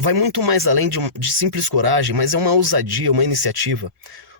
vai muito mais além de simples coragem, mas é uma ousadia, uma iniciativa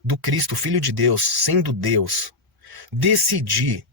do Cristo, Filho de Deus, sendo Deus, decidir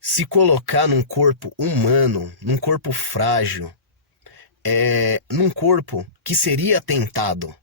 se colocar num corpo humano, num corpo frágil, num corpo que seria tentado.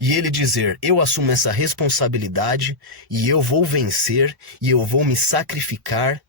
E ele dizer, eu assumo essa responsabilidade e eu vou vencer e eu vou me sacrificar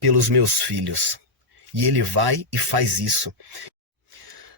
pelos meus filhos. E ele vai e faz isso.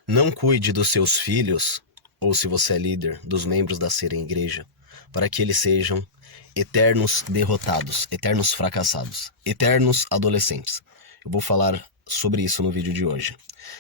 Não cuide dos seus filhos, ou se você é líder, dos membros da Serem Igreja, para que eles sejam eternos derrotados, eternos fracassados, eternos adolescentes. Eu vou falar sobre isso no vídeo de hoje.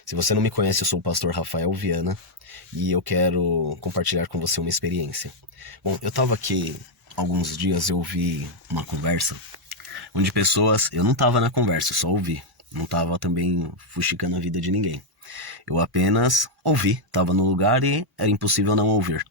Se você não me conhece, eu sou o pastor Rafael Viana e eu quero compartilhar com você uma experiência. Bom, eu estava aqui alguns dias, eu ouvi uma conversa onde pessoas... Eu não estava na conversa, eu só ouvi. Não estava também fuxicando a vida de ninguém. Eu apenas ouvi, estava no lugar e era impossível não ouvir.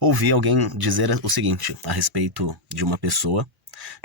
Ouvi alguém dizer o seguinte a respeito de uma pessoa,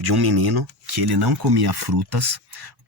de um menino, que ele não comia frutas,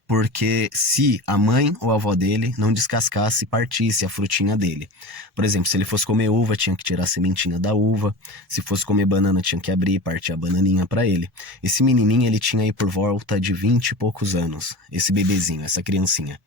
porque se a mãe ou a avó dele não descascasse e partisse a frutinha dele. Por exemplo, se ele fosse comer uva, tinha que tirar a sementinha da uva. Se fosse comer banana, tinha que abrir e partir a bananinha para ele. Esse menininho, ele tinha aí por volta de 20 e poucos anos. Esse bebezinho, essa criancinha.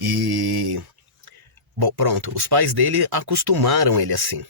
E... bom, pronto, os pais dele acostumaram ele assim.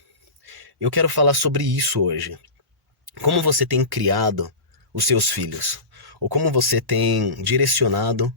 Eu quero falar sobre isso hoje. Como você tem criado os seus filhos? Ou como você tem direcionado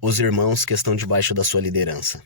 os irmãos que estão debaixo da sua liderança?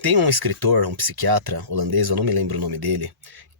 Tem um escritor, um psiquiatra holandês, eu não me lembro o nome dele,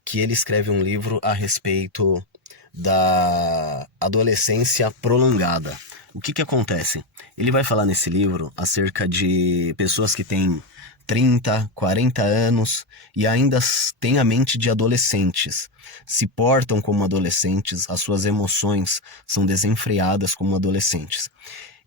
que ele escreve um livro a respeito da adolescência prolongada. O que acontece? Ele vai falar nesse livro acerca de pessoas que têm 30, 40 anos e ainda têm a mente de adolescentes. Se portam como adolescentes, as suas emoções são desenfreadas como adolescentes.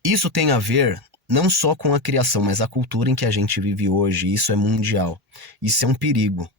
Isso tem a ver não só com a criação, mas a cultura em que a gente vive hoje. Isso é mundial. Isso é um perigo.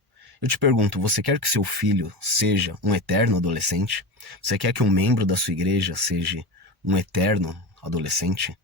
Eu te pergunto, você quer que seu filho seja um eterno adolescente? Você quer que um membro da sua igreja seja um eterno adolescente?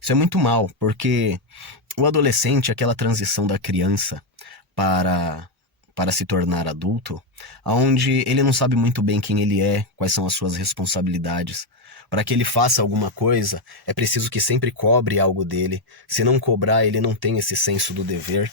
Isso é muito mal, porque o adolescente é aquela transição da criança para se tornar adulto, onde ele não sabe muito bem quem ele é, quais são as suas responsabilidades. Para que ele faça alguma coisa, é preciso que sempre cobre algo dele. Se não cobrar, ele não tem esse senso do dever.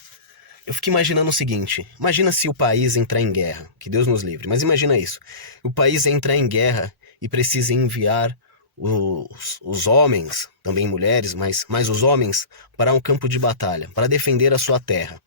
Eu fico imaginando o seguinte, imagina se o país entrar em guerra, que Deus nos livre, mas imagina isso. O país entrar em guerra e precisa enviar os homens, também mulheres, mas os homens, para um campo de batalha, para defender a sua terra,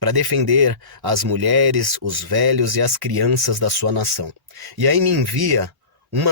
para defender as mulheres, os velhos e as crianças da sua nação. E aí me envia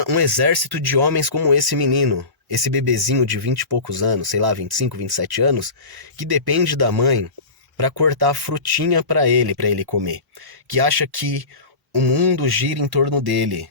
um exército de homens como esse menino, esse bebezinho de 20 e poucos anos, sei lá, 25, 27 anos, que depende da mãe para cortar a frutinha para ele comer, que acha que o mundo gira em torno dele.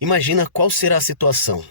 Imagina qual será a situação.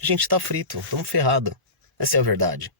A gente tá frito, estamos ferrados. Essa é a verdade.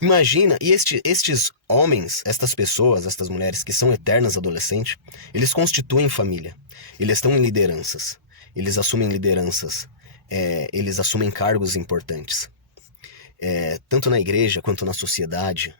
Imagina, e estes homens, estas pessoas, estas mulheres que são eternas adolescentes, eles constituem família. Eles estão em lideranças. Eles assumem lideranças. Eles assumem cargos importantes. Tanto na igreja quanto na sociedade.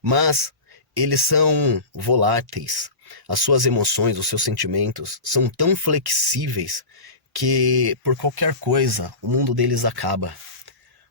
Mas eles são voláteis. As suas emoções, os seus sentimentos são tão flexíveis que por qualquer coisa o mundo deles acaba.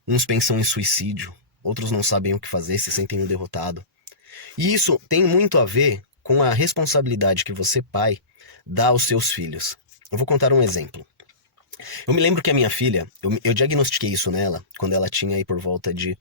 Uns pensam em suicídio, outros não sabem o que fazer, se sentem um derrotado. E isso tem muito a ver com a responsabilidade que você, pai, dá aos seus filhos. Eu vou contar um exemplo. Eu me lembro que a minha filha, eu diagnostiquei isso nela quando ela tinha aí por volta de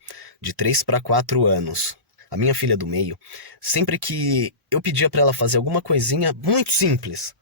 3 para 4 anos. A minha filha do meio, sempre que eu pedia para ela fazer alguma coisinha muito simples,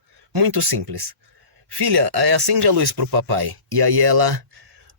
filha, acende a luz pro papai. E aí ela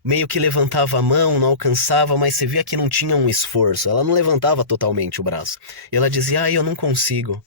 meio que levantava a mão, não alcançava, mas você via que não tinha um esforço. Ela não levantava totalmente o braço. E ela dizia, eu não consigo.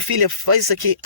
Filha, faz isso aqui.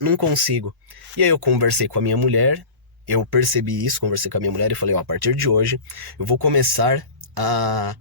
Não consigo. E aí eu conversei com a minha mulher, eu percebi isso, conversei com a minha mulher e falei, a partir de hoje eu vou começar a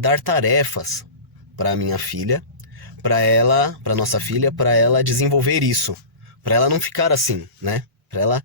dar tarefas para minha filha, para nossa filha, para ela desenvolver isso, para ela não ficar assim, né? Para ela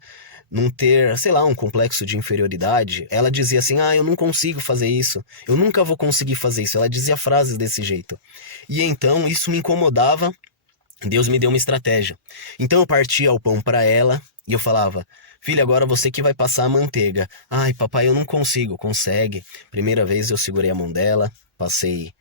não ter, sei lá, um complexo de inferioridade, ela dizia assim: ah, eu não consigo fazer isso, eu nunca vou conseguir fazer isso. Ela dizia frases desse jeito. E então isso me incomodava. Deus me deu uma estratégia. Então eu partia o pão para ela e eu falava: filha, agora você que vai passar a manteiga. Ai, papai, eu não consigo. Consegue. Primeira vez eu segurei a mão dela, passei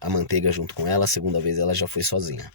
a manteiga junto com ela. A segunda vez ela já foi sozinha.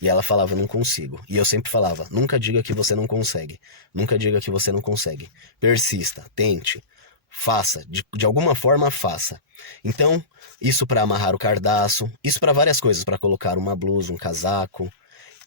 E ela falava: não consigo. E eu sempre falava: nunca diga que você não consegue. Nunca diga que você não consegue. Persista, tente, faça. De alguma forma, faça. Então, isso para amarrar o cardaço, isso para várias coisas, para colocar uma blusa, um casaco,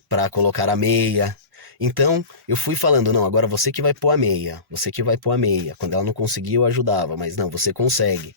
para colocar a meia. Então, eu fui falando: não, agora você que vai pôr a meia, você que vai pôr a meia. Quando ela não conseguia, eu ajudava, mas não, você consegue.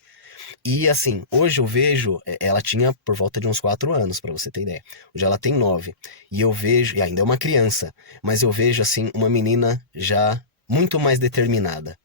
E assim, hoje eu vejo, ela tinha por volta de uns 4 anos, pra você ter ideia. Hoje ela tem 9. E eu vejo, e ainda é uma criança, mas eu vejo assim uma menina já muito mais determinada.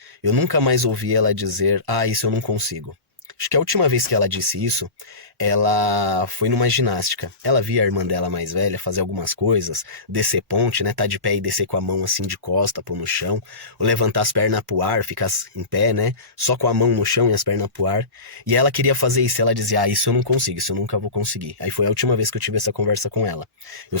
Eu nunca mais ouvi ela dizer: ah, isso eu não consigo. Acho que a última vez que ela disse isso, ela foi numa ginástica. Ela via a irmã dela mais velha fazer algumas coisas, descer ponte, né? Tá de pé e descer com a mão assim de costa, pôr no chão, ou levantar as pernas pro ar, ficar em pé, né? Só com a mão no chão e as pernas pro ar. E ela queria fazer isso, ela dizia: ah, isso eu não consigo, isso eu nunca vou conseguir. Aí foi a última vez que eu tive essa conversa com ela. Eu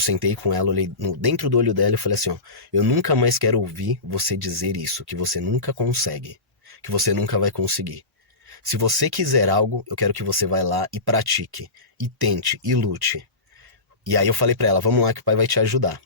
sentei com ela, olhei dentro do olho dela e falei assim: ó, eu nunca mais quero ouvir você dizer isso, que você nunca consegue, que você nunca vai conseguir. Se você quiser algo, eu quero que você vá lá e pratique, e tente, e lute. E aí eu falei pra ela: vamos lá que o pai vai te ajudar.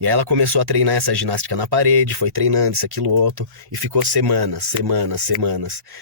E aí ela começou a treinar essa ginástica na parede, foi treinando isso, aquilo, outro, e ficou semanas,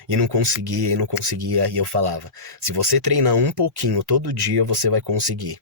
e não conseguia, e não conseguia, e eu falava: se você treinar um pouquinho todo dia, você vai conseguir.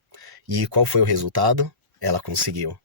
E qual foi o resultado? Ela conseguiu.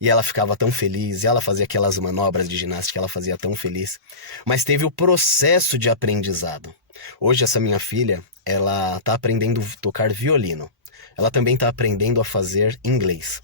E ela ficava tão feliz, e ela fazia aquelas manobras de ginástica, ela fazia tão feliz. Mas teve o processo de aprendizado. Hoje essa minha filha, ela tá aprendendo a tocar violino. Ela também tá aprendendo a fazer inglês.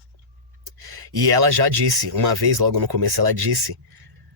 E ela já disse, uma vez logo no começo ela disse: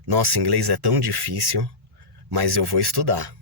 nossa, inglês é tão difícil, mas eu vou estudar.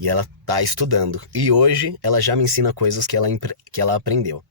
E ela tá estudando. E hoje ela já me ensina coisas que ela aprendeu.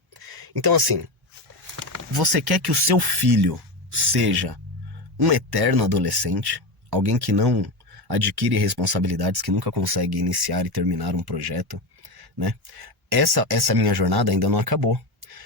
Então assim, você quer que o seu filho seja um eterno adolescente? Alguém que não adquire responsabilidades, que nunca consegue iniciar e terminar um projeto, né? Essa minha jornada ainda não acabou.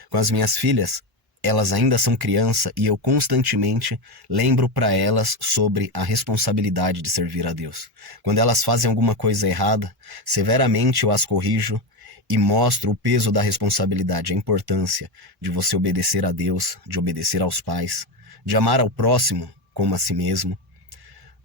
Com as minhas filhas, elas ainda são criança e eu constantemente lembro para elas sobre a responsabilidade de servir a Deus. Quando elas fazem alguma coisa errada, severamente eu as corrijo e mostro o peso da responsabilidade, a importância de você obedecer a Deus, de obedecer aos pais, de amar ao próximo como a si mesmo.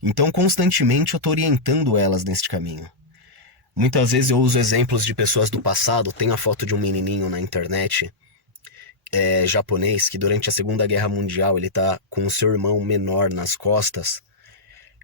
Então, constantemente eu estou orientando elas neste caminho. Muitas vezes eu uso exemplos de pessoas do passado. Tem a foto de um menininho na internet, japonês, que durante a Segunda Guerra Mundial ele tá com o seu irmão menor nas costas,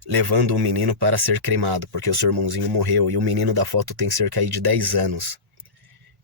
levando o menino para ser cremado, porque o seu irmãozinho morreu, e o menino da foto tem cerca aí de 10 anos.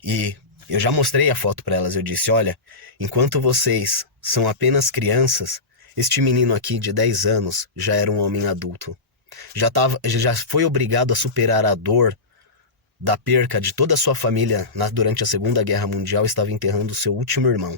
E eu já mostrei a foto para elas, eu disse: olha, enquanto vocês são apenas crianças, este menino aqui de 10 anos já era um homem adulto. Já foi obrigado a superar a dor da perca de toda a sua família durante a Segunda Guerra Mundial, estava enterrando seu último irmão.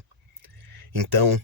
Então,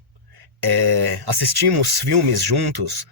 assistimos filmes juntos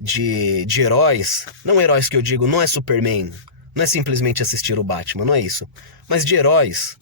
de heróis, não heróis que eu digo, não é Superman, não é simplesmente assistir o Batman, não é isso, mas de heróis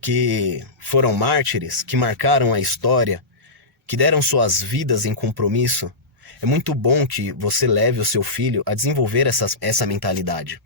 que foram mártires, que marcaram a história, que deram suas vidas em compromisso. É muito bom que você leve o seu filho a desenvolver essa mentalidade.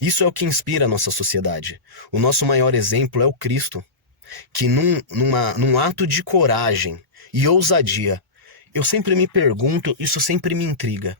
Isso é o que inspira a nossa sociedade. O nosso maior exemplo é o Cristo, que num ato de coragem e ousadia, eu sempre me pergunto, isso sempre me intriga,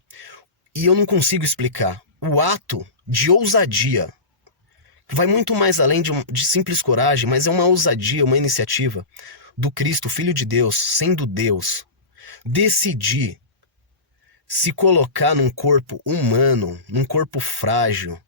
e eu não consigo explicar. O ato de ousadia vai muito mais além de simples coragem, mas é uma ousadia, uma iniciativa do Cristo, Filho de Deus, sendo Deus, decidir se colocar num corpo humano, num corpo frágil,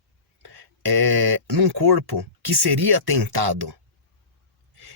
num corpo que seria tentado.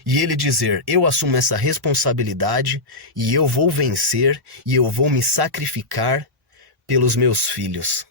E ele dizer: eu assumo essa responsabilidade e eu vou vencer e eu vou me sacrificar pelos meus filhos.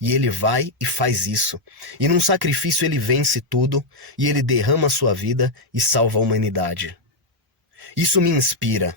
E ele vai e faz isso. E num sacrifício ele vence tudo e ele derrama a sua vida e salva a humanidade. Isso me inspira.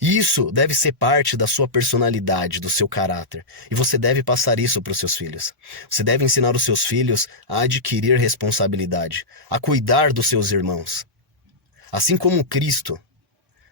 E isso deve ser parte da sua personalidade, do seu caráter. E você deve passar isso para os seus filhos. Você deve ensinar os seus filhos a adquirir responsabilidade, a cuidar dos seus irmãos. Assim como Cristo,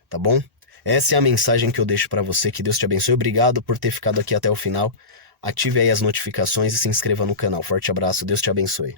tá bom? Essa é a mensagem que eu deixo para você. Que Deus te abençoe. Obrigado por ter ficado aqui até o final. Ative aí as notificações e se inscreva no canal. Forte abraço. Deus te abençoe.